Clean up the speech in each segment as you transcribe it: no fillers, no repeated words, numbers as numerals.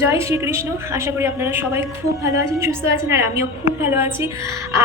জয় শ্রীকৃষ্ণ। আশা করি আপনারা সবাই খুব ভালো আছেন, সুস্থ আছেন, আর আমিও খুব ভালো আছি।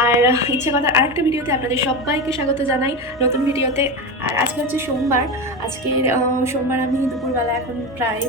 আর ইচ্ছে কথা আরেকটা ভিডিওতে আপনাদের সবাইকে স্বাগত জানাই, নতুন ভিডিওতে। আর আজকে হচ্ছে সোমবার। আজকের সোমবার আমি দুপুরবেলা এখন প্রায়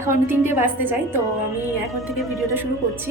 এখন 3টে বাজতে যাই, তো আমি এখন থেকে ভিডিওটা শুরু করছি।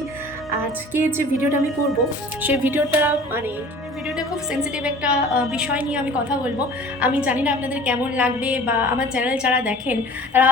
আজকে যে ভিডিওটা আমি করব, সেই ভিডিওটা মানে ভিডিওটা খুব সেন্সিটিভ একটা বিষয় নিয়ে আমি কথা বলবো। আমি জানি না আপনাদের কেমন লাগবে, বা আমার চ্যানেল যারা দেখেন তারা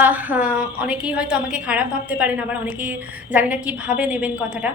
অনেকেই হয়তো আমাকে খারাপ ভাবতে পারেন, আবার অনেকে জানি না কীভাবে নেবেন কথাটা।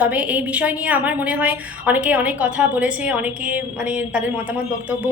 তবে এই বিষয় নিয়ে আমার মনে হয় অনেকে অনেক কথা বলেছে, অনেকে মানে তাদের মতামত বক্তব্য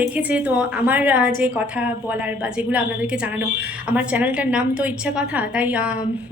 রেখেছে। তো আমার যে কথা বলার বা যেগুলো আপনাদেরকে জানানো, আমার চ্যানেলটার নাম তো ইচ্ছা কথা, তাই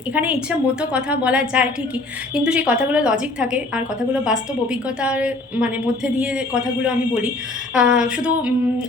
এখানে ইচ্ছা মতো কথা বলা যায় ঠিকই, কিন্তু সেই কথাগুলো লজিক থাকে, আর কথাগুলো বাস্তব অভিজ্ঞতার মানে মধ্যে দিয়ে কথাগুলো আমি বলি। শুধু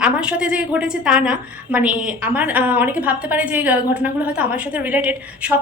আমার সাথে যে ঘটেছে তা না, মানে আমার অনেকে ভাবতে পারে যে ঘটনাগুলো হয়তো আমার সাথে রিলেটেড। সব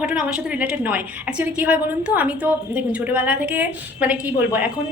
ঘটনা আমার সাথে রিলেটেড নয়। অ্যাকচুয়ালি কী হয় বলুন তো, আমি তো দেখুন ছোটোবেলা থেকে মানে কি বলবো, এখন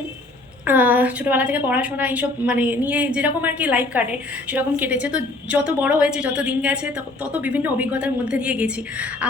ছোটোবেলা থেকে পড়াশোনা এইসব মানে নিয়ে যেরকম আর কি লাইফ কাটে সেরকম কেটেছে। তো যত বড় হয়েছে, যত দিন গেছে, তত বিভিন্ন অভিজ্ঞতার মধ্যে দিয়ে গেছি।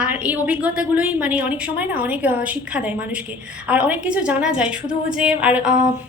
আর এই অভিজ্ঞতাগুলোই মানে অনেক সময় না অনেক শিক্ষা দেয় মানুষকে, আর অনেক কিছু জানা যায়। শুধু যে আর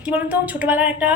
কী বলুন তো, ছোটোবেলার একটা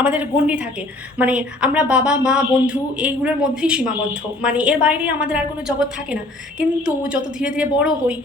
আমাদের গণ্ডি থাকে, মানে আমরা বাবা মা বন্ধু এইগুলোর মধ্যেই সীমাবদ্ধ, মানে এর বাইরে আমাদের আর কোনো জগৎ থাকে না। কিন্তু যত ধীরে ধীরে বড় হই,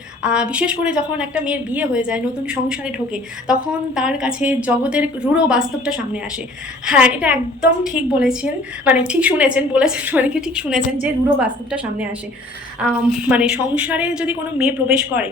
বিশেষ করে যখন একটা মেয়ের বিয়ে হয়ে যায়, নতুন সংসারে ঢোকে, তখন তার কাছে জগতের রূঢ় বাস্তবটা সামনে আসে। হ্যাঁ, এটা একদম ঠিক বলেছেন, মানে ঠিক শুনেছেন, বলেছেন মানে কি ঠিক শুনেছেন, যে রূঢ় বাস্তবটা সামনে আসে। মানে সংসারে যদি কোনো মেয়ে প্রবেশ করে,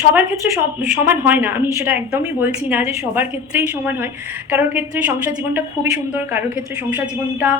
সবার ক্ষেত্রে সব সমান হয় না, আমি সেটা একদমই বলছি না যে সবার ক্ষেত্রেই সমান হয়। কারোর ক্ষেত্রে সংসার জীবনটা খুবই সুন্দর, কারোর ক্ষেত্রে সংসার জীবনটা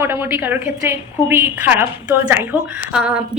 মোটামুটি, কারোর ক্ষেত্রে খুবই খারাপ। তো যাই হোক,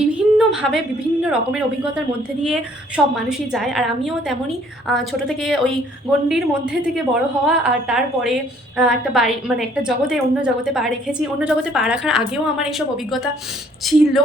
বিভিন্নভাবে বিভিন্ন রকমের অভিজ্ঞতার মধ্যে দিয়ে সব মানুষই যায়, আর আমিও তেমনই। ছোটো থেকে ওই গণ্ডির মধ্যে থেকে বড় হওয়া, আর তারপরে একটা বাড়ি মানে একটা জগতে, অন্য জগতে পা রেখেছি। অন্য জগতে পা রাখার আগেও আমার এইসব অভিজ্ঞতা ছিল।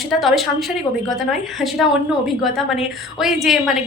সেটা তবে সাংসারিক অভিজ্ঞতা নয়, সেটা অন্য অভিজ্ঞতা। মানে ওই যে মানে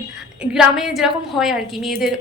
গ্রামে যেরকম হয় আর কি, মেয়েদের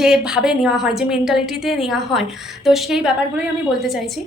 যেভাবে নেওয়া হয়, যে মেন্টালিটিতে নেওয়া হয়, তো সেই ব্যাপারগুলোই আমি বলতে চাইছি।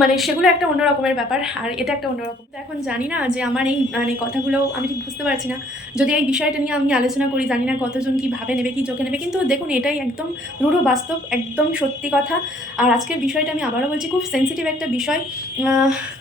মানে সেগুলো একটা অন্য রকমের ব্যাপার, আর এটা একটা অন্যরকম। তো এখন জানি না যে আমার এই মানে কথাগুলো আমি ঠিক বুঝতে পারছি না, যদি এই বিষয়টা নিয়ে আমি আলোচনা করি, জানি না কতজন কীভাবে নেবে, কী চোখে নেবে। কিন্তু দেখুন, এটাই একদম রূঢ় বাস্তব, একদম সত্যি কথা। আর আজকের বিষয়টা আমি আবারও বলছি, খুব সেন্সিটিভ একটা বিষয়।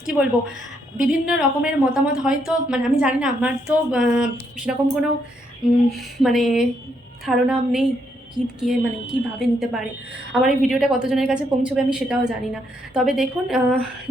কী বলবো, বিভিন্ন রকমের মতামত হয়তো, মানে আমি জানি না, আমার তো সেরকম কোনো মানে ধারণা নেই কী মানে কীভাবে নিতে পারে, আমার এই ভিডিওটা কতজনের কাছে পৌঁছবে আমি সেটাও জানি না। তবে দেখুন,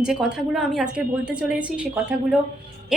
যে কথাগুলো আমি আজকে বলতে চলেছি, সে কথাগুলো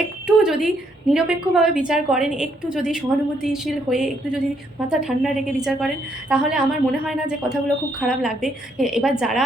একটু যদি নিরপেক্ষভাবে বিচার করেন, একটু যদি সহানুভূতিশীল হয়ে, একটু যদি মাথা ঠান্ডা রেখে বিচার করেন, তাহলে আমার মনে হয় না যে কথাগুলো খুব খারাপ লাগবে। এবার যারা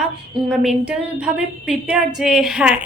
মেন্টালভাবে প্রিপেয়ার যে হ্যাঁ,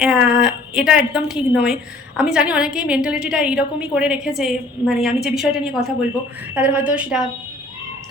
এটা একদম ঠিক নয়, আমি জানি অনেকেই মেন্টালিটিটা এইরকমই করে রেখেছে, মানে আমি যে বিষয়টা নিয়ে কথা বলবো তাদের হয়তো সেটা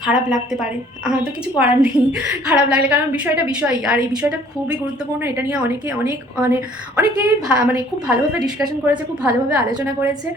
খারাপ লাগতে পারে, তো কিছু করার নেই খারাপ লাগলে, কারণ বিষয়টা বিষয়ই, আর এই বিষয়টা খুবই গুরুত্বপূর্ণ। এটা নিয়ে অনেকে মানে অনেকেই মানে খুব ভালোভাবে ডিসকাশন করেছে, খুব ভালোভাবে আলোচনা করেছে।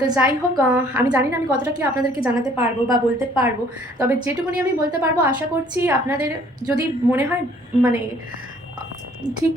তো যাই হোক, আমি জানি না আমি কতটা কি আপনাদেরকে জানাতে পারবো বা বলতে পারবো, তবে যেটুকুনি আমি বলতে পারবো, আশা করছি আপনাদের যদি মনে হয় মানে ঠিক,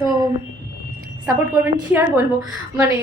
তো সাপোর্ট করবেন, কী আর বলবো। মানে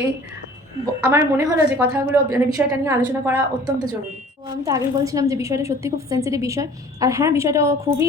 আমার মনে হলো যে কথাগুলো মানে বিষয়টা নিয়ে আলোচনা করা অত্যন্ত জরুরি। তো আমি তো আগেই বলছিলাম যে বিষয়টা সত্যি খুব সেন্সিটিভ বিষয়, আর হ্যাঁ, বিষয়টা খুবই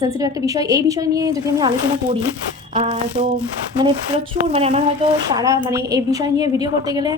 সেন্সিটিভ একটা বিষয়। এই বিষয় নিয়ে যদি আমি আলোচনা করি, তো মানে প্রচুর, মানে আমার হয়তো সারা মানে এই বিষয় নিয়ে ভিডিও করতে গেলে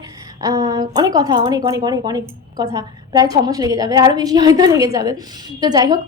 অনেক কথা, অনেক অনেক অনেক অনেক কথা, প্রায় 6 মাস লেগে যাবে, আরও বেশি হয়তো লেগে যাবে। তো যাই হোক,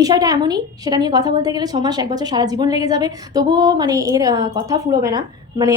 বিষয়টা এমনই, সেটা নিয়ে কথা বলতে গেলে 6 মাস, 1 বছর, সারা জীবন লেগে যাবে, তবুও মানে এর কথা ফুরোবে না, মানে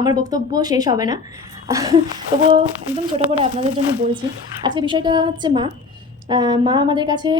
আমার বক্তব্য শেষ হবে না। তবুও একদম ছোটো করে আপনাদের জন্য বলছি। আজকে বিষয়টা হচ্ছে মা। মা আমাদের কাছে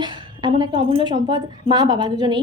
এমন একটা অমূল্য সম্পদ। মা বাবা দুজনেই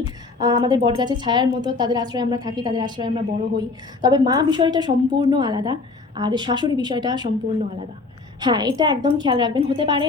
আমাদের বটগাছের ছায়ার মতো, তাদের আশ্রয়ে আমরা থাকি, তাদের আশ্রয়ে আমরা বড় হই। তবে মা বিষয়টা সম্পূর্ণ আলাদা, আর শাশুড়ি বিষয়টা সম্পূর্ণ আলাদা। হ্যাঁ, এটা একদম খেয়াল রাখবেন। হতে পারে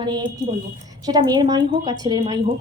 মানে কী বলবো, সেটা মেয়ের মাই হোক আর ছেলের মাই হোক,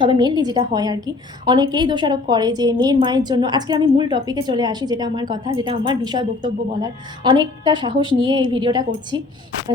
তবে মেনলি যেটা হয় আর কি, অনেকেই দোষারোপ করে যে মেয়ের মায়ের জন্য। আজকে আমি মূল টপিকে চলে আসি, যেটা আমার কথা, যেটা আমার বিষয় বক্তব্য বলার। অনেকটা সাহস নিয়ে এই ভিডিওটা করছি।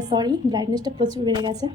সরি, ব্রাইটনেসটা প্রচুর বেড়ে গেছে।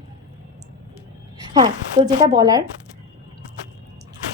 হ্যাঁ, তো যেটা বলার,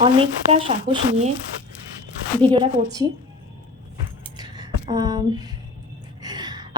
অনেকটা সাহস নিয়ে ভিডিওটা করছি।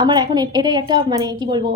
আমার এখন এটাই একটা মানে কি বলবো,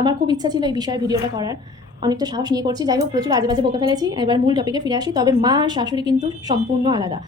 আমার খুব ইচ্ছা ছিল এই বিষয়ে ভিডিওটা করার, অনেকটা সাহস নিয়ে করছি। যাই হোক, প্রচুর আজে বাজে বকে ফেলেছি, এবার মূল টপিকে ফিরে আসি। তবে মা শাশুড়ি কিন্তু সম্পূর্ণ আলাদা।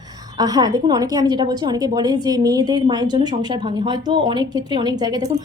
হ্যাঁ দেখুন, অনেকে, আমি যেটা বলছি, অনেকে বলে যে মেয়েদের মায়ের জন্য সংসার ভাঙে। হয়তো অনেক ক্ষেত্রে অনেক জায়গায় দেখুন,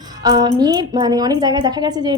মেয়ে মানে অনেক জায়গায় দেখা গেছে যে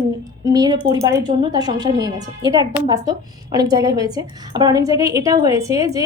মেয়ের পরিবারের জন্য তার সংসার ভেঙে গেছে, এটা একদম বাস্তব, অনেক জায়গায় হয়েছে। আবার অনেক জায়গায় এটাও হয়েছে যে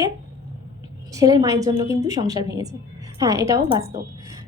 ছেলের মায়ের জন্য কিন্তু সংসার ভেঙেছে। হ্যাঁ, এটাও বাস্তব।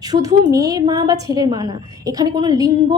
শুধু মেয়ের মা বা ছেলের মা না, এখানে কোনো লিঙ্গ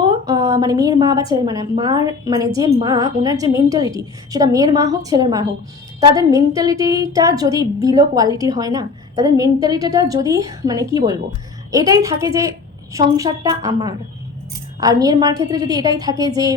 মানে মেয়ের মা বা ছেলের মা না, মার মানে যে মা, ওনার যে মেন্টালিটি, সেটা মেয়ের মা হোক ছেলের মা হোক, তাদের মেন্টালিটিটা যদি বিলো কোয়ালিটির হয় না, তাদের মেন্টালিটিটা যদি মানে কি বলবো, এটাই থাকে যে সংসারটা আমার। আর মেয়ের মার ক্ষেত্রে যদি এটাই থাকে যে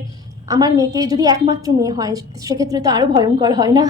আমার মেয়েকে, যদি একমাত্র মেয়ে হয় সেক্ষেত্রে তো আরও ভয়ঙ্কর হয় না।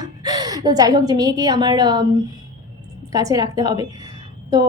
তো যাই হোক, যে মেয়েকে আমার কাছে রাখতে হবে। তো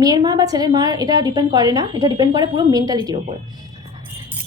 মেয়ের মা বা ছেলের মার এটা ডিপেন্ড করে না, এটা ডিপেন্ড করে পুরো মেন্টালিটির ওপর।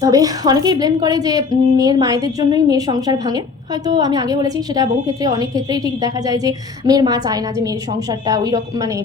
তবে অনেকেই ব্লেম করে যে মেয়ের মায়েদের জন্যই মেয়ের সংসার ভাঙে। হয়তো আমি আগে বলেছি, সেটা বহু ক্ষেত্রে, অনেক ক্ষেত্রেই ঠিক দেখা যায় যে মেয়ের মা চায় না যে মেয়ের সংসারটা ওই রকম মানে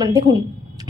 মানে দেখুন,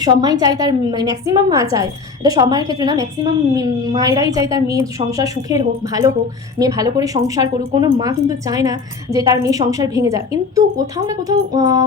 সব মাই চায়, তার মানে ম্যাক্সিমাম মা চায়, এটা সব মায়ের ক্ষেত্রে না, ম্যাক্সিমাম মায়েরাই চায় তার মেয়ের সংসার সুখের হোক, ভালো হোক, মেয়ে ভালো করে সংসার করুক। কোনো মা কিন্তু চায় না যে তার মেয়ের সংসার ভেঙে যাক। কিন্তু কোথাও না কোথাও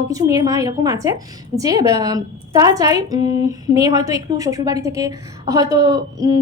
কিছু মেয়ের মা এরকম আছে যে তারা চায় মেয়ে হয়তো একটু শ্বশুরবাড়ি থেকে হয়তো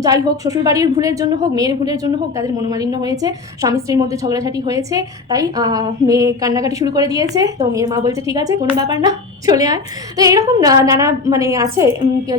যাই হোক, শ্বশুরবাড়ির ভুলের জন্য হোক, মেয়ের ভুলের জন্য হোক, তাদের মনোমালিন্য হয়েছে, স্বামী স্ত্রীর মধ্যে ঝগড়াঝাটি হয়েছে, তাই মেয়ে কান্নাকাটি শুরু করে দিয়েছে। তো মেয়ের মা বলছে ঠিক আছে, কোনো ব্যাপার না, চলে আয়। তো এরকম নানা মানে আছে,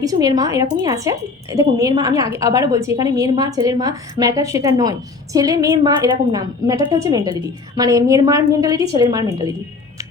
কিছু মেয়ের মা এরকমই আছে। দেখুন, মেয়ের মা, আমি আবারও বলছি, এখানে মেয়ের মা ছেলের মা ম্যাটার সেটা নয়, ছেলে মেয়ের মা এরকম নাম, ম্যাটারটা হচ্ছে মেন্টালিটি, মানে মেয়ের মার মেন্টালিটি, ছেলের মার মেন্টালিটি,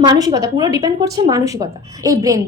মানসিকতা, পুরো ডিপেন্ড করছে মানসিকতা। এই ব্রেন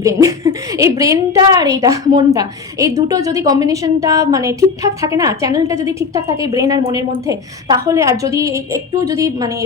এই ব্রেনটা আর এইটা মনটা, এই দুটো যদি কম্বিনেশনটা মানে ঠিকঠাক থাকে না, চ্যানেলটা যদি ঠিকঠাক থাকে ব্রেন আর মনের মধ্যে, তাহলে, আর যদি একটু যদি মানে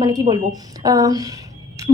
মানে কি বলবো,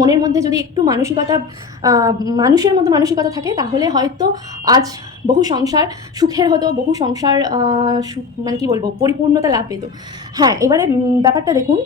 মনের মধ্যে যদি একটু মানসিকতা, মানুষের মধ্যে মানসিকতা থাকে, তাহলে হয়তো আজ বহু সংসার সুখের হতো, বহু সংসার মানে কি বলবো, পরিপূর্ণতা লাভ পেত। হ্যাঁ, এবারে ব্যাপারটা দেখুন,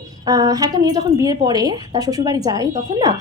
একটা মেয়ে যখন বিয়ের পরে তার শ্বশুরবাড়ি যায়, তখন না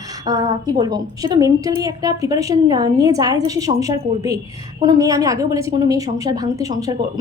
কি বলবো, সে তো মেন্টালি একটা প্রিপারেশন নিয়ে যায় যে সে সংসার করবে। কোনো মেয়ে, আমি আগেও বলেছি, কোনো মেয়ে সংসার ভাঙতে,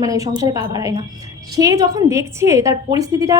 মানে সংসারে পা বাড়ায় না। সে যখন দেখছে তার পরিস্থিতিটা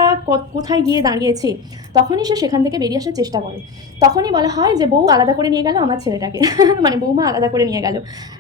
কোথায় গিয়ে দাঁড়িয়েছে, তখনই সে সেখান থেকে বেরিয়ে আসার চেষ্টা করে। তখনই বলা হয় যে বউ আলাদা করে নিয়ে গেল আমার ছেলেটাকে। মানে বৌমা আলাদা করে নিয়ে গেল।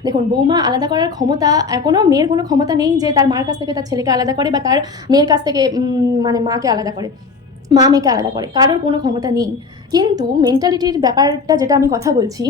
দেখুন, বৌমা আলাদা করার ক্ষমতা, কোনো মেয়ের কোনো ক্ষমতা নেই যে তার মার কাছ থেকে তার ছেলেকে আলাদা করে, বা তার মেয়ের কাছ থেকে মানে মাকে আলাদা করে, মা মেয়েকে আলাদা করে, কারোর কোনো ক্ষমতা নেই। কিন্তু মেন্টালিটির ব্যাপারটা যেটা আমি কথা বলছি,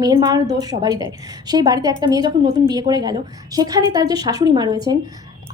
মেয়ের মার দোষ সবারই দেয়। সেই বাড়িতে একটা মেয়ে যখন নতুন বিয়ে করে গেল, সেখানে তার যে শাশুড়ি মা রয়েছেন,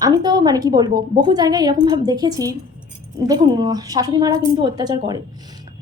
আমি তো মানে কি বলবো, বহু জায়গায় এরকমভাবে দেখেছি। দেখুন, শাশুড়ি মারা কিন্তু অত্যাচার করে,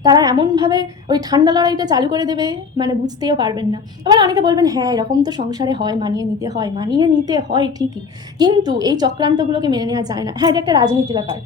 তারা এমনভাবে ওই ঠান্ডা লড়াইটা চালু করে দেবে, মানে বুঝতেও পারবেন না। আবার অনেকে বলবেন হ্যাঁ, এরকম তো সংসারে হয়, মানিয়ে নিতে হয় ঠিকই, কিন্তু এই চক্রান্তগুলোকে মেনে নেওয়া যায় না। হ্যাঁ, এটা একটা রাজনীতি ব্যাপার,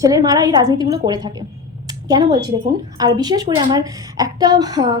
ছেলের মারা এই রাজনীতিগুলো করে থাকে। কেন বলছি দেখুন, আর বিশেষ করে আমার একটা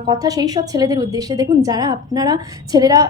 কথা সেই সব ছেলেদের উদ্দেশ্যে, দেখুন, যারা আপনারা ছেলেরা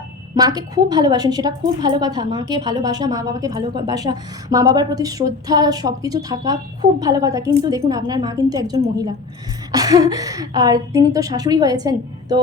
মাকে খুব ভালোবাসেন, সেটা খুব ভালো কথা, মাকে ভালোবাসা, মা বাবাকে ভালোবাসা, মা বাবার প্রতি শ্রদ্ধা, সব কিছু থাকা খুব ভালো কথা। কিন্তু দেখুন, আপনার মা কিন্তু একজন মহিলা, আর তিনি তো শাশুড়ি হয়েছেন। তো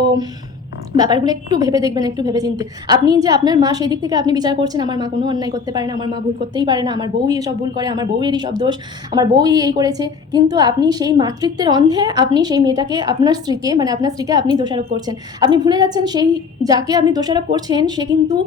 ব্যাপারগুলো একটু ভেবে দেখবেন, একটু ভেবে চিনতে। আপনি যে আপনার মা, সেই দিক থেকে আপনি বিচার করছেন আমার মা কোনো অন্যায় করতে পারে না, আমার মা ভুল করতেই পারে না, আমার বউই এসব ভুল করে, আমার বউয়েরই সব দোষ, আমার বউই এই করেছে। কিন্তু আপনি সেই মাতৃত্বের অন্ধে আপনি সেই মেয়েটাকে, আপনার স্ত্রীকে, মানে আপনার স্ত্রীকে আপনি দোষারোপ করছেন। আপনি ভুলে যাচ্ছেন সেই যাকে আপনি দোষারোপ করছেন সে কিন্তু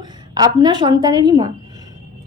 আপনার সন্তানেরই মা,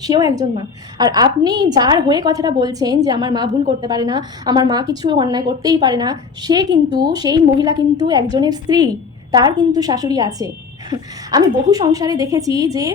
সেও একজন মা। আর আপনি যার হয়ে কথাটা বলছেন যে আমার মা ভুল করতে পারে না, আমার মা কিছু অন্যায় করতেই পারে না, সে কিন্তু, সেই মহিলা কিন্তু একজনের স্ত্রী, তার কিন্তু শাশুড়ি আছে। আমি বহু সংসারে দেখেছি যে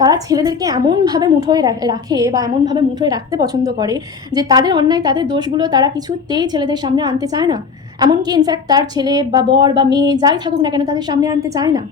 তারা ছেলেদেরকে এমনভাবে মুঠোয় রাখে, বা এমনভাবে মুঠোয় রাখতে পছন্দ করে যে তাদের অন্যায়, তাদের দোষগুলো তারা কিছুতেই ছেলেদের সামনে আনতে চায় না। এমনকি ইনফ্যাক্ট তার ছেলে বা বর বা মেয়ে যাই থাকুক না কেন, তাদের সামনে আনতে চায় না।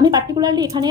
আমি পার্টিকুলারলি এখানে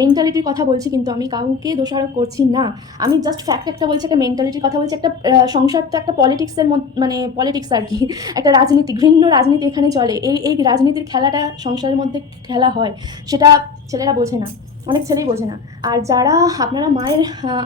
মেন্টালিটির কথা বলছি, কিন্তু আমি কাউকে দোষারোপ করছি না। আমি জাস্ট ফ্যাক্ট একটা বলছি, একটা মেন্টালিটির কথা বলছি। একটা সংসার তো একটা পলিটিক্সের মানে পলিটিক্স আর কি, একটা রাজনীতি, ঘৃণ্য রাজনীতি এখানে চলে। এই রাজনীতির খেলাটা সংসারের মধ্যে খেলা হয়, সেটা ছেলেরা বোঝে না, অনেক ছেলেই বোঝে না। আর যারা আপনারা মায়ের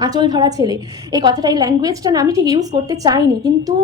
আঁচল ধরা ছেলে, এই কথাটা, এই ল্যাঙ্গুয়েজটা না আমি ঠিক ইউজ করতে চাইনি, কিন্তু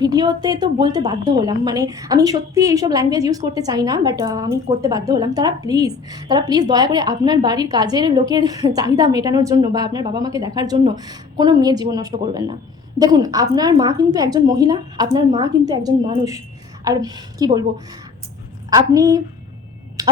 ভিডিওতে তো বলতে বাধ্য হলাম, মানে আমি সত্যি এইসব ল্যাঙ্গুয়েজ ইউজ করতে চাই না, বাট আমি করতে বাধ্য হলাম। তারা প্লিজ দয়া করে আপনার বাড়ির কাজের লোকের চাহিদা মেটানোর জন্য বা আপনার বাবা মাকে দেখার জন্য কোনো মেয়ের জীবন নষ্ট করবেন না। দেখুন, আপনার মা কিন্তু একজন মহিলা, আপনার মা কিন্তু একজন মানুষ। আর কি বলবো, আপনি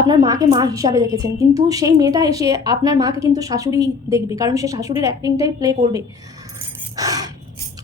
আপনার মাকে মা হিসাবে দেখেছেন, কিন্তু সেই মেয়েটা এসে আপনার মাকে কিন্তু শাশুড়ি দেখবে, কারণ সে শাশুড়ির অ্যাক্টিংটাই প্লে করবে।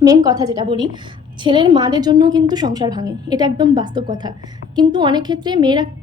মেন কথা যেটা বলি, ছেলের মাদের জন্য কিন্তু সংসার ভাঙে, এটা একদম বাস্তব কথা। কিন্তু অনেক ক্ষেত্রে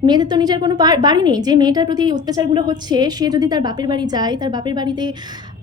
মেয়েদের তো নিজের কোনো বাড়ি নেই। যে মেয়েটার প্রতি এই অত্যাচারগুলো হচ্ছে, সে যদি তার বাপের বাড়ি যায়, তার বাপের বাড়িতে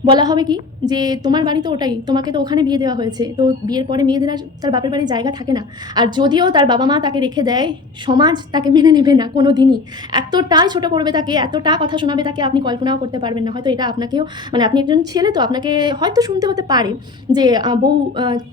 বলা হবে কি যে তোমার বাড়ি তো ওটাই, তোমাকে তো ওখানে বিয়ে দেওয়া হয়েছে। তো বিয়ের পরে মেয়েদের আর তার বাপের বাড়ির জায়গা থাকে না। আর যদিও তার বাবা মা তাকে রেখে দেয়, সমাজ তাকে মেনে নেবে না কোনো দিনই। এতটাই ছোট করবে তাকে, এতটা কথা শোনাবে তাকে, আপনি কল্পনাও করতে পারবেন না। হয়তো এটা আপনাকেও, মানে আপনি একজন ছেলে, তো আপনাকে হয়তো শুনতে হতে পারে যে বউ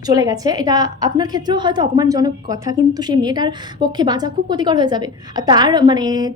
চলে গেছে, এটা আপনার ক্ষেত্রেও হয়তো অপমানজনক কথা, কিন্তু সেই মেয়েটার পক্ষে বাঁচা খুব ক্ষতিকর হয়ে যাবে। আর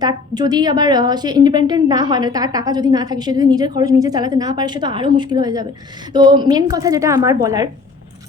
তার যদি আবার সে ইন্ডিপেন্ডেন্ট না হয়, না তার টাকা যদি না থাকে, সে যদি নিজের খরচ নিজে চালাতে না পারে, সে তো আরও মুশকিল হয়ে যাবে। তো মেন কথা যেটা আমার বলার,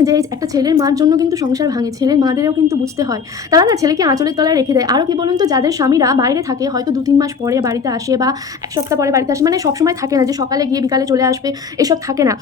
যে একটা ছেলের মার জন্য কিন্তু সংসার ভাঙে, ছেলের মাদেরও কিন্তু বুঝতে হয়। তারা না ছেলেকে আঁচলের তলায় রেখে দেয়। আরও কি বলুন তো, যাদের স্বামীরা বাইরে থাকে, হয়তো 2-3 মাস পরে বাড়িতে আসে বা 1 সপ্তাহ পরে বাড়িতে আসে, মানে সবসময় থাকে না যে সকালে গিয়ে বিকালে চলে আসবে, এসব থাকে না।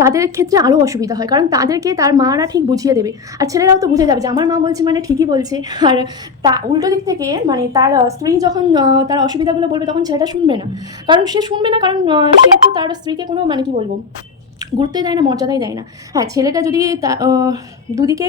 তাদের ক্ষেত্রে আরও অসুবিধা হয়, কারণ তাদেরকে তার মারা ঠিক বুঝিয়ে দেবে। আর ছেলেরাও তো বুঝে যাবে যে আমার মা বলছে মানে ঠিকই বলছে। আর উল্টো দিক থেকে, মানে তার স্ত্রী যখন তার অসুবিধাগুলো বলবে, তখন ছেলেটা শুনবে না। কারণ সে শুনবে না, কারণ সে তো তার স্ত্রীকে কোনো, মানে কি বলবো, গুরুত্বই দেয় না, মর্যাদাই দেয় না। হ্যাঁ, ছেলেটা যদি দুদিকে,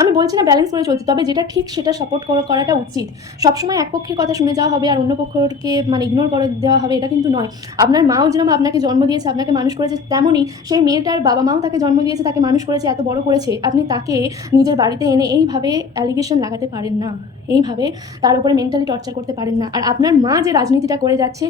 আমি বলছি না ব্যালেন্স করে চলতে, তবে যেটা ঠিক সেটা সাপোর্ট করাটা উচিত। সবসময় এক পক্ষের কথা শুনে যাওয়া হবে আর অন্য পক্ষকে মানে ইগনোর করে দেওয়া হবে, এটা কিন্তু নয়। আপনার মাও যেরকম আপনাকে জন্ম দিয়েছে, আপনাকে মানুষ করেছে, তেমনই সেই মেয়েটার বাবা মাও তাকে জন্ম দিয়েছে, তাকে মানুষ করেছে, এত বড় করেছে। আপনি তাকে নিজের বাড়িতে এনে এইভাবে অ্যালিগেশন লাগাতে পারেন না, এইভাবে তার উপরে মেন্টালি টর্চার করতে পারেন না। আর আপনার মা যে রাজনীতিটা করে যাচ্ছে,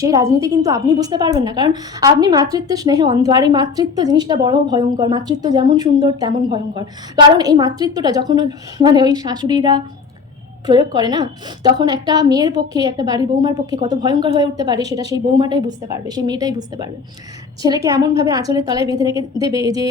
সেই রাজনীতি কিন্তু আপনি বুঝতে পারবেন না, কারণ আপনি মাতৃত্বের স্নেহে অন্ধ। আর এই মাতৃত্ব জিনিসটা বড় ভয়ঙ্কর। মাতৃত্ব যেমন সুন্দর তেমন ভয়ঙ্কর, কারণ এই মাতৃত্বটা যখন মানে ওই শাশুড়িরা প্রয়োগ করে না, তখন একটা মেয়ের পক্ষে, একটা বাড়ির বৌমার পক্ষে কত ভয়ঙ্কর হয়ে উঠতে পারে, সেটা সেই বৌমাটাই বুঝতে পারবে, সেই মেয়েটাই বুঝতে পারবে। ছেলেকে এমনভাবে আঁচলের তলায় বেঁধে রেখে দেবে যে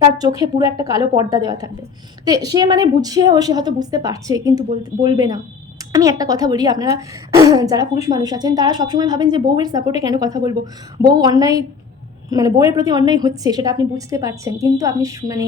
তার চোখে পুরো একটা কালো পর্দা দেওয়া থাকবে। তো সে মানে বুঝছেও, সে হয়তো বুঝতে পারছে, কিন্তু বলবে না। আমি একটা কথা বলি, আপনারা যারা পুরুষ মানুষ আছেন, তারা সবসময় ভাবেন যে বউয়ের সাপোর্টে কেন কথা বলবো, বউ অন্যায়, মানে বউয়ের প্রতি অন্যায় হচ্ছে সেটা আপনি বুঝতে পারছেন, কিন্তু আপনি মানে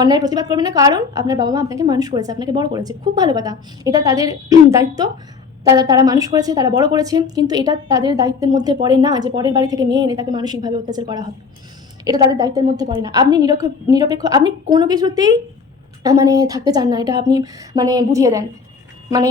অন্যায় প্রতিবাদ করবেন না, কারণ আপনার বাবা মা আপনাকে মানুষ করেছে, আপনাকে বড় করেছে। খুব ভালো কথা, এটা তাদের দায়িত্ব। তারা মানুষ করেছে, তারা বড় করেছে, কিন্তু এটা তাদের দায়িত্বের মধ্যে পড়ে না যে পরের বাড়ি থেকে মেয়ে এনে তাকে মানসিকভাবে অত্যাচার করা হবে। এটা তাদের দায়িত্বের মধ্যে পড়ে না। আপনি নিরপেক্ষ, আপনি কোনো কিছুতেই মানে থাকতে চান না, এটা আপনি মানে বুঝিয়ে দেন। মানে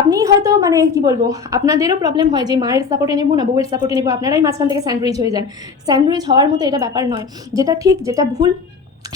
আপনি হয়তো, মানে কি বলবো, আপনাদেরও প্রবলেম হয় যে মায়ের সাপোর্টে নেবো না বউয়ের সাপোর্টে নেবো, আপনারাই মাঝখান থেকে স্যান্ডউইচ হয়ে যান। স্যান্ডউইচ হওয়ার মতো এটা ব্যাপার নয়। যেটা ঠিক, যেটা ভুল,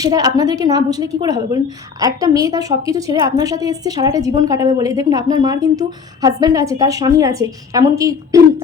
সেটা আপনাদেরকে না বুঝলে কী করে হবে বলুন? একটা মেয়ে তার সব কিছু ছেড়ে আপনার সাথে এসছে সারাটা জীবন কাটাবে বলে। দেখুন, আপনার মার কিন্তু হাজব্যান্ড আছে, তার স্বামী আছে, এমনকি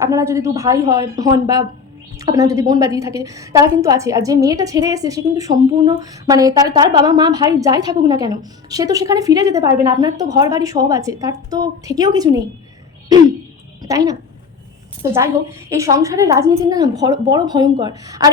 আপনারা যদি 2 ভাই হন বা আপনার যদি বোন বা দিদি থাকে, তারা কিন্তু আছে। আর যে মেয়েটা ছেড়ে এসে, সে কিন্তু সম্পূর্ণ, মানে তার বাবা মা ভাই যাই থাকুক না কেন, সে তো সেখানে ফিরে যেতে পারবে না। আপনার তো ঘর বাড়ি সব আছে, তার তো থেকেও কিছু নেই, তাই না? তো যাই হোক, এই সংসারের রাজনীতি না বড় ভয়ঙ্কর। আর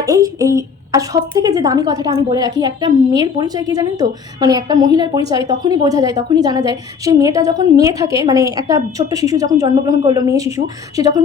আর সব থেকে যে দামি কথাটা আমি বলে রাখি, একটা মেয়ের পরিচয় কি জানেন তো, মানে একটা মহিলার পরিচয় তখনই বোঝা যায়, তখনই জানা যায়, সেই মেয়েটা যখন মেয়ে থাকে, মানে একটা ছোট্ট শিশু যখন জন্মগ্রহণ করলো, মেয়ে শিশু, সে যখন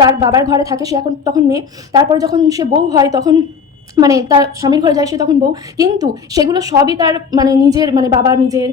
তার বাবার ঘরে থাকে, সে তখন মেয়ে। তারপরে যখন সে বউ হয়, তখন মানে তার স্বামীর ঘরে যায়, সে তখন বউ। কিন্তু সেগুলো সবই তার মানে নিজের, মানে বাবা নিজের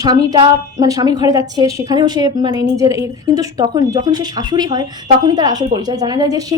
স্বামীটা, মানে স্বামীর ঘরে যাচ্ছে, সেখানেও সে মানে নিজের কিন্তু যখন সে শাশুড়ি হয়, তখনই তার আসল পরিচয় জানা যায় যে সে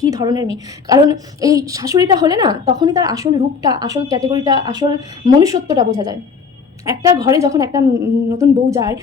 কী ধরনের মেয়ে। কারণ এই শাশুড়িটা হলে না, তখনই তার আসল রূপটা, আসল ক্যাটেগরিটা, আসল মনুষ্যত্বটা বোঝা যায়। একটা ঘরে যখন একটা নতুন বউ যায়,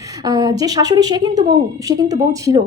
যে শাশুড়ি, সে কিন্তু বউ ছিল।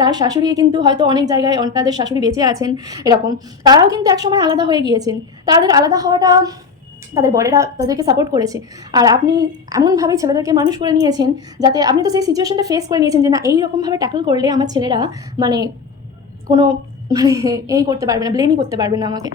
তার শাশুড়ি কিন্তু হয়তো অনেক জায়গায় তাদের শাশুড়ি বেঁচে আছেন এরকম, তারাও কিন্তু একসময় আলাদা হয়ে গিয়েছেন। তাদের আলাদা হওয়াটা তাদের বরেরা তাদেরকে সাপোর্ট করেছে। আর আপনি এমনভাবেই ছেলেদেরকে মানুষ করে নিয়েছেন, যাতে আপনি তো সেই সিচুয়েশনটা ফেস করে নিয়েছেন যে না, এইরকমভাবে ট্যাকল করলে আমার ছেলেরা মানে কোনো মানে এই করতে পারবে না, ব্লেমই করতে পারবেন না আমাকে।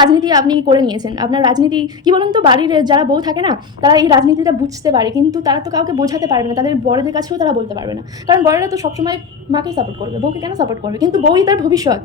রাজনীতি আপনি করে নিয়েছেন। আপনার রাজনীতি কী বলুন তো, বাড়ির যারা বউ থাকে না, তারা এই রাজনীতিটা বুঝতে পারে, কিন্তু তারা তো কাউকে বোঝাতে পারবে না, তাদের বড়দের কাছেও তারা বলতে পারবে না, কারণ বড়রা তো সবসময় মাকেই সাপোর্ট করবে, বউকে কেন সাপোর্ট করবে? কিন্তু বউই তার ভবিষ্যৎ।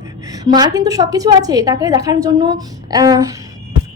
মার কিন্তু সব কিছু আছে তাকে দেখার জন্য,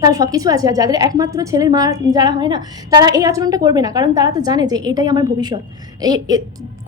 তার সব কিছু আছে। আর যাদের একমাত্র ছেলের মা যারা হয় না, তারা এই আচরণটা করবে না, কারণ তারা তো জানে যে এটাই আমার ভবিষ্যৎ।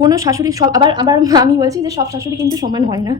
কোনো শাশুড়ি সব আবার আবার আমি বলছি যে সব শাশুড়ি কিন্তু সমান হয় না,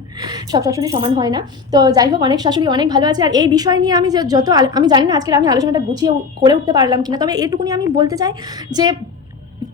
সব শাশুড়ি সমান হয় না। তো যাই হোক, অনেক শাশুড়ি অনেক ভালো আছে। আর এই বিষয় নিয়ে আমি যত আমি জানি না আজকের আমি আলোচনাটা গুছিয়ে করে উঠতে পারলাম কিনা, তবে এটুকুনি আমি বলতে চাই যে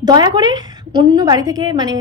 দয়া করে অন্য বাড়ি থেকে, মানে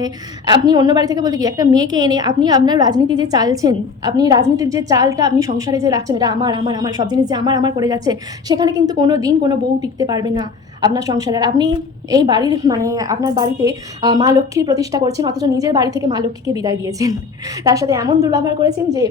আপনি অন্য বাড়ি থেকে বলতে কি, একটা মেয়েকে এনে আপনি আপনার রাজনীতি যে চালছেন, আপনি রাজনীতির যে চালটা আপনি সংসারে যে রাখছেন, এটা আমার আমার আমার সব জিনিস যে আমার আমার করে যাচ্ছেন, সেখানে কিন্তু কোনো দিন কোনো বউ টিকতে পারবে না আপনার সংসারে। আর আপনি এই বাড়ির, মানে আপনার বাড়িতে মা লক্ষ্মীর প্রতিষ্ঠা করছেন, অথচ নিজের বাড়ি থেকে মা লক্ষ্মীকে বিদায় দিয়েছেন, তার সাথে এমন দুর্ব্যবহার করেছেন যে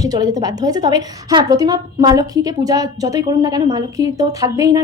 সে চলে যেতে বাধ্য হয়েছে। তবে হ্যাঁ, প্রতিমা মা লক্ষ্মীকে পূজা যতই করুন না কেন, মা লক্ষ্মী তো থাকবেই না।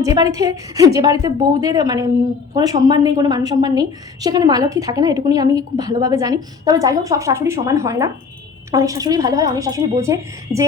যে বাড়িতে বউদের মানে কোনো সম্মান নেই, কোনো মান সম্মান নেই, সেখানে মা লক্ষ্মী থাকে না, এটুকুনি আমি খুব ভালোভাবে জানি। তবে যাই হোক, সব শাশুড়ি সমান হয় না। অনেক শাশুড়ি ভালো হয়, অনেক শাশুড়ি বোঝে যে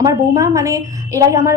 আমার বৌমা মানে এরাই আমার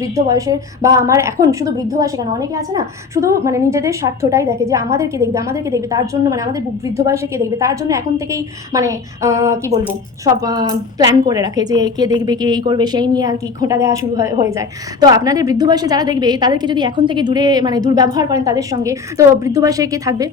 বৃদ্ধ বয়সের, বা আমার এখন শুধু বৃদ্ধ বয়সে কেন, অনেকে আছে না শুধু মানে নিজেদের স্বার্থটাই দেখে, যে আমাদেরকে দেখবে তার জন্য, মানে আমাদের বৃদ্ধ বয়সে কে দেখবে তার জন্য এখন থেকেই মানে কি বলবো, সব প্ল্যান করে রাখে যে কে দেখবে, কে এই করবে, সেই নিয়ে আর কি খোঁটা দেওয়া শুরু হয়ে যায়। তো আপনাদের বৃদ্ধ বয়সে যারা দেখবে, তাদেরকে যদি এখন থেকে দূরে মানে দুর্ব্যবহার করেন তাদের সঙ্গে, তো বৃদ্ধ বয়সে কে থাকবে,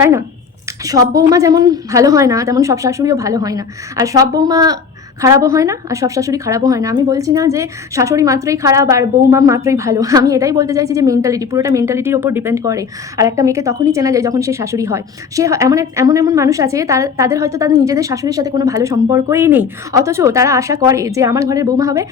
তাই না? সব বৌমা যেমন ভালো হয় না, তেমন সব শাশুড়িও ভালো হয় না। আর সব বৌমা খারাপও হয় না, আর সব শাশুড়ি খারাপও হয় না। আমি বলছি না যে শাশুড়ি মাত্রই খারাপ আর বৌমা মাত্রই ভালো, আমি এটাই বলতে চাইছি যে মেন্টালিটি, পুরোটা মেন্টালিটির ওপর ডিপেন্ড করে। আর একটা মেয়েকে তখনই চেনা যায় যখন সে শাশুড়ি হয়। সে এমন এমন মানুষ আছে, তাদের হয়তো তাদের নিজেদের শাশুড়ির সাথে কোনো ভালো সম্পর্কই নেই, অথচ তারা আশা করে যে আমার ঘরের বৌমা হবে।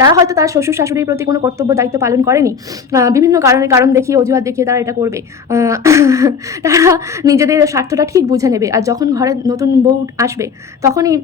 তারা হয়তো তার শ্বশুর শাশুড়ির প্রতি কোনো কর্তব্য দায়িত্ব পালন করেনি, বিভিন্ন কারণ দেখিয়ে, অজুহাত দেখিয়ে তারা এটা করবে। তারা নিজেদের স্বার্থটা ঠিক বুঝে নেবে, আর যখন ঘরে নতুন বউ আসবে তখনই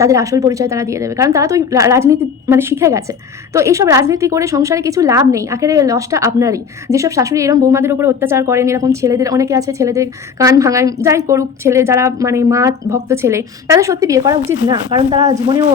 তাদের আসল পরিচয় তারা দিয়ে দেবে, কারণ তারা তো ওই রাজনীতি মানে শিখে গেছে। তো এইসব রাজনীতি করে সংসারে কিছু লাভ নেই, আখেরে লসটা আপনারই। যেসব শাশুড়ি এরকম বৌমাদের উপরে অত্যাচার করেন, এরকম ছেলেদের, অনেকে আছে ছেলেদের কান ভাঙায়, যাই করুক ছেলে, যারা মানে মা ভক্ত ছেলে, তাদের সত্যি বিয়ে করা উচিত না, কারণ তারা জীবনেও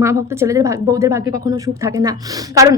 মা ভক্ত ছেলেদের বউদের ভাগ্যে কখনো সুখ থাকে না, কারণ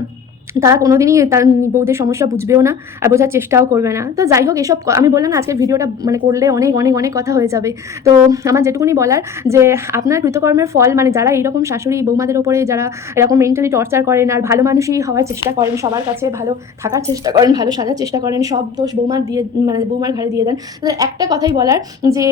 তারা কোনোদিনই তার বউদের সমস্যা বুঝবেও না আর বোঝার চেষ্টাও করবে না। তো যাই হোক, এসব আমি বললাম না, আজকের ভিডিওটা মানে করলে অনেক অনেক অনেক কথা হয়ে যাবে। তো আমার যেটুকুনি বলার, যে আপনার কৃতকর্মের ফল, মানে যারা এইরকম শাশুড়ি বৌমাদের ওপরে যারা এরকম মেন্টালি টর্চার করেন আর ভালো মানুষই হওয়ার চেষ্টা করেন, সবার কাছে ভালো থাকার চেষ্টা করেন, ভালো সাজার চেষ্টা করেন, সব দোষ বৌমার ঘাড়ে দিয়ে দেন, তো একটা কথাই বলার, যে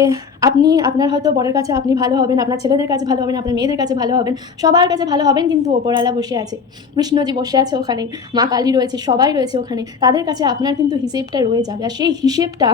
আপনি আপনার হয়তো বরের কাছে আপনি ভালো হবেন, আপনার ছেলেদের কাছে ভালো হবেন, আপনার মেয়েদের কাছে ভালো হবেন, সবার কাছে ভালো হবেন, কিন্তু ওপরওয়ালা বসে আছে, কৃষ্ণজি বসে আছে ওখানে, মা কালী রয়েছে, সবাই রয়েছে ওখানে, তাদের কাছে আপনার কিন্তু হিসেবটা রয়ে যাবে। আর সেই হিসেবটা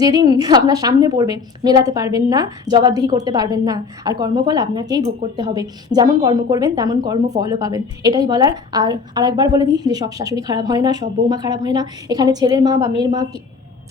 যেদিন আপনার সামনে পড়বে, মেলাতে পারবেন না, জবাবদিহি করতে পারবেন না, আর কর্মফল আপনাকেই ভোগ করতে হবে। যেমন কর্ম করবেন তেমন কর্মফলও পাবেন, এটাই বলার। আর আরেকবার বলে দিই যে সব শাশুড়ি খারাপ হয় না, সব বৌমা খারাপ হয় না। এখানে ছেলের মা বা মেয়ের মা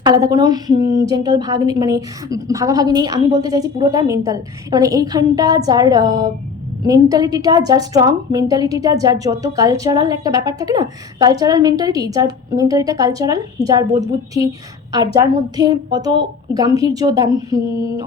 আলাদা কোনো জেন্টাল ভাগ নেই, মানে ভাগাভাগি নেই। আমি বলতে চাইছি পুরোটা মেন্টাল, মানে এইখানটা যার মেন্টালিটিটা, যার স্ট্রং মেন্টালিটিটা, যার যত কালচারাল একটা ব্যাপার থাকে না, কালচারাল মেন্টালিটি, যার মেন্টালিটিটা কালচারাল, যার বোধবুদ্ধি আর যার মধ্যে অত গাম্ভীর্য,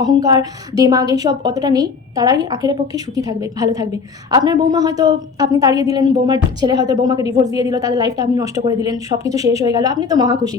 অহংকার, দেমাগ এইসব অতটা নেই, তারাই আখেরের পক্ষে সুখী থাকবে, ভালো থাকবে। আপনার বৌমা হয়তো আপনি তাড়িয়ে দিলেন, বৌমার ছেলে হয়তো বৌমাকে ডিভোর্স দিয়ে দিল, তাদের লাইফটা আপনি নষ্ট করে দিলেন, সব কিছু শেষ হয়ে গেল, আপনি তো মহা খুশি।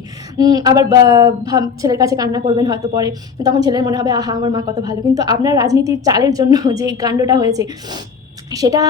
আবার ছেলের কাছে কান্না করবেন হয়তো পরে, তখন ছেলের মনে হবে আহা আমার মা কত ভালো, কিন্তু আপনার রাজনীতির চালের জন্য যে কাণ্ডটা হয়েছে, সেটা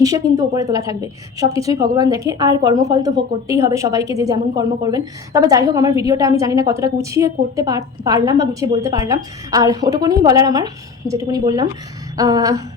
হিসেব কিন্তু ওপরে তোলা থাকবে। সব কিছুই ভগবান দেখে, আর কর্মফল তো ভোগ করতেই হবে সবাইকে, যে যেমন কর্ম করবেন। তবে যাই হোক, আমার ভিডিওটা আমি জানি না কতটা গুছিয়ে করতে পারলাম বা গুছিয়ে বলতে পারলাম, আর ওটুকুনি বলার আমার, যেটুকুনি বললাম।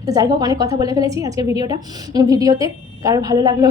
তো যাই হোক, অনেক কথা বলে ফেলেছি আজকের ভিডিওতে। কারো ভালো লাগলো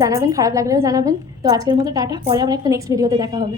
জানাবেন, খারাপ লাগলেও জানাবেন। তো আজকের মতো টাটা, পরে আবার একটা নেক্সট ভিডিওতে দেখা হবে।